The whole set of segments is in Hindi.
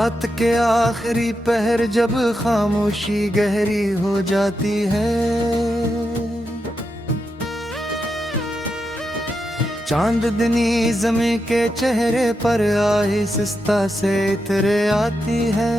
रात के आखिरी पहर जब खामोशी गहरी हो जाती है, चांदनी ज़मीं के चेहरे पर आहिस्ता से इतरे आती है।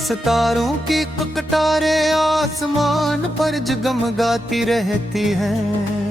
सितारों की कटारें आसमान पर जगमगाती रहती हैं,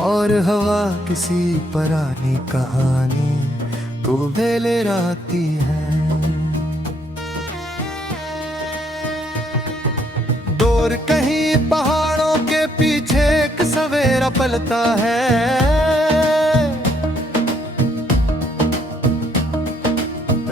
और हवा किसी पुरानी कहानी को लेराती है। दूर कहीं पहाड़ों के पीछे एक सवेरा पलता है,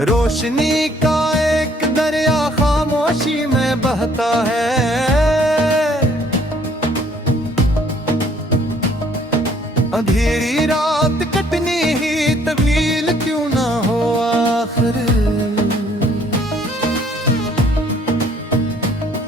रोशनी का एक दरिया खामोशी में बहता है। अंधेरी रात कटनी ही तवील क्यों ना हो, आखिर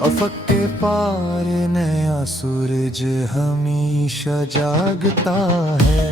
अफक के पार नया सूरज हमेशा जागता है।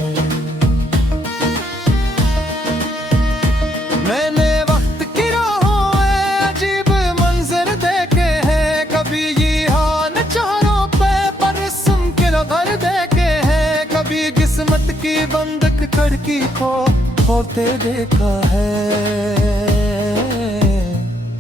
मैंने वक्त की राहों में अजीब मंजर देखे हैं, कभी यहां चारों पे परिश्रम के लहर देखे हैं, कभी किस्मत की बंधक खिड़की को खोलते देखा है,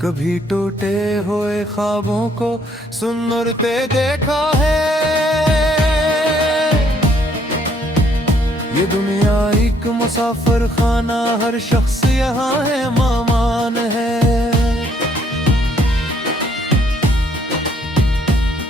कभी टूटे हुए ख्वाबों को सुनते देखा है। ये दुनिया एक मुसाफिर खाना, हर शख्स यहाँ है मेहमान है।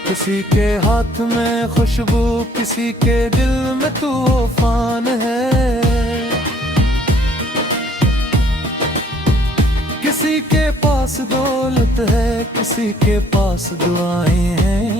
किसी के हाथ में खुशबू, किसी के दिल में तूफान है, किसी के पास दौलत है, किसी के पास दुआएं हैं,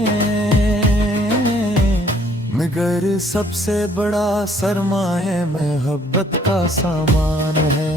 मगर सबसे बड़ा सरमाए मोहब्बत का सामान है।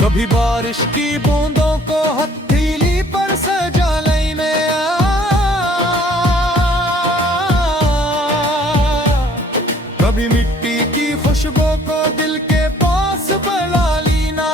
कभी बारिश की बूंदों को हथेली पर सजा लेने, कभी मिट्टी की खुशबू को दिल के पास बुला लेना।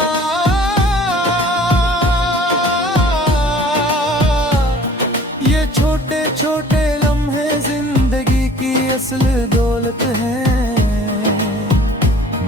ये छोटे छोटे लम्हे जिंदगी की असल दौलत हैं,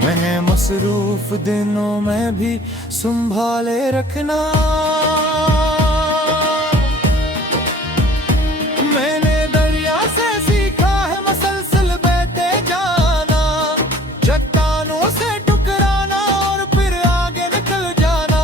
मैं मसरूफ दिनों में भी संभाले रखना। मैंने दरिया से सीखा है मसलसल बहते जाना, चट्टानों से टकराना और फिर आगे निकल जाना।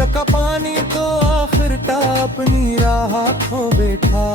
रखा पानी तो आखिर अपनी राह खो बैठा,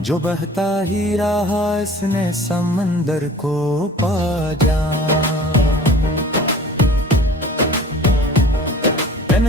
जो बहता ही रहा इसने समंदर को पा जा।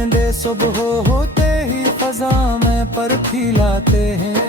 दे सुबह होते ही फजा में पर खिलाते हैं,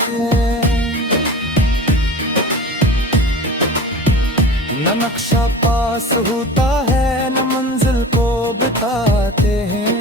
न नक्शा पास होता है न मंजिल को बताते हैं,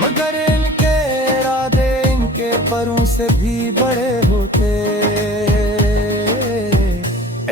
मगर इनके इरादे इनके परों से भी बड़े होते।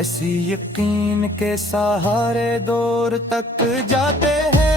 ऐसी यकीन के सहारे दूर तक जाते हैं।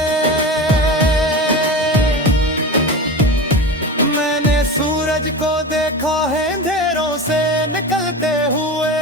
मैंने सूरज को देखा है अंधेरों से निकलते हुए,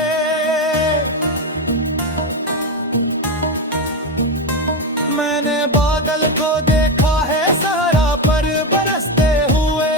मैंने बादल को देखा है सहारा पर बरसते हुए,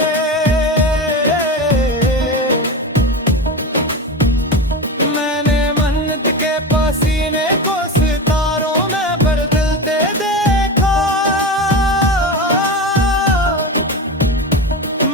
मैंने मन्नत के पसीने को सितारों में बदलते देखा,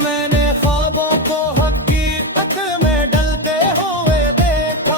मैंने ख्वाबों को हकीकत में ढलते हुए देखा।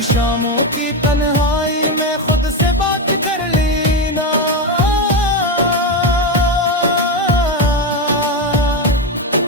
कभी शामों की तन्हाई में खुद से बात कर ली ना,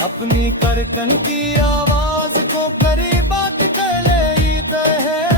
अपनी करकन की आवाज को करीब बात कर लेते हैं,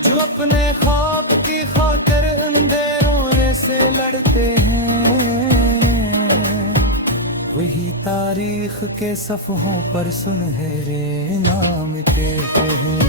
जो अपने ख्वाब की खातिर अंधेरों से लड़ते हैं, वही तारीख के सफ़हों पर सुनहरे नाम लिखते हैं।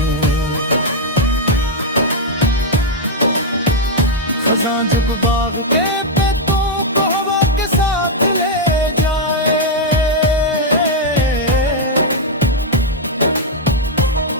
खज़ां जब बाग के पेतों को हवा के साथ ले जाए,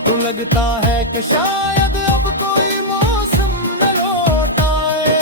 तो लगता है कि शायद अब कोई मौसम न लौट आए,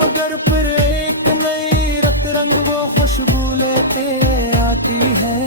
मगर फिर एक नई रत रंग वो खुशबू लेते आती है,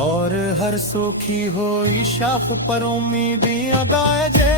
और हर सूखी हुई शाख पर उम्मीदियां गाए जे।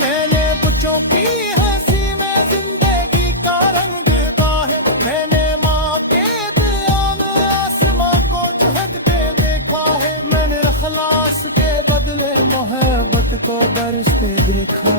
मैंने बच्चों की हंसी में जिंदगी का रंग देखा है, मैंने माँ के दिया में आसमां को चहकते देखा है, मैंने इखलास के बदले मोहब्बत को बरसते देखा,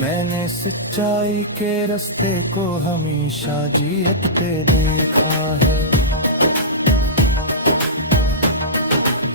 मैंने सच्चाई के रास्ते को हमेशा जीते देखा है।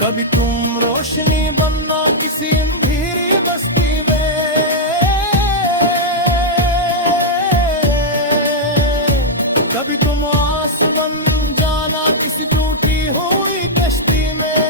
कभी तुम रोशनी बनना किसी अंधेरी बस्ती में, कभी तुम आस बन जाना किसी टूटी हुई कश्ती में,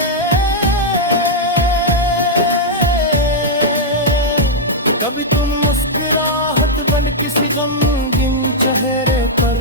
कभी तुम मुस्कुराहट बन किसी गमगीन चेहरे पर,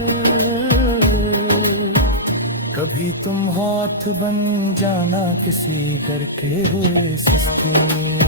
कभी तुम हाथ बन जाना किसी घर के हुए सस्ते में।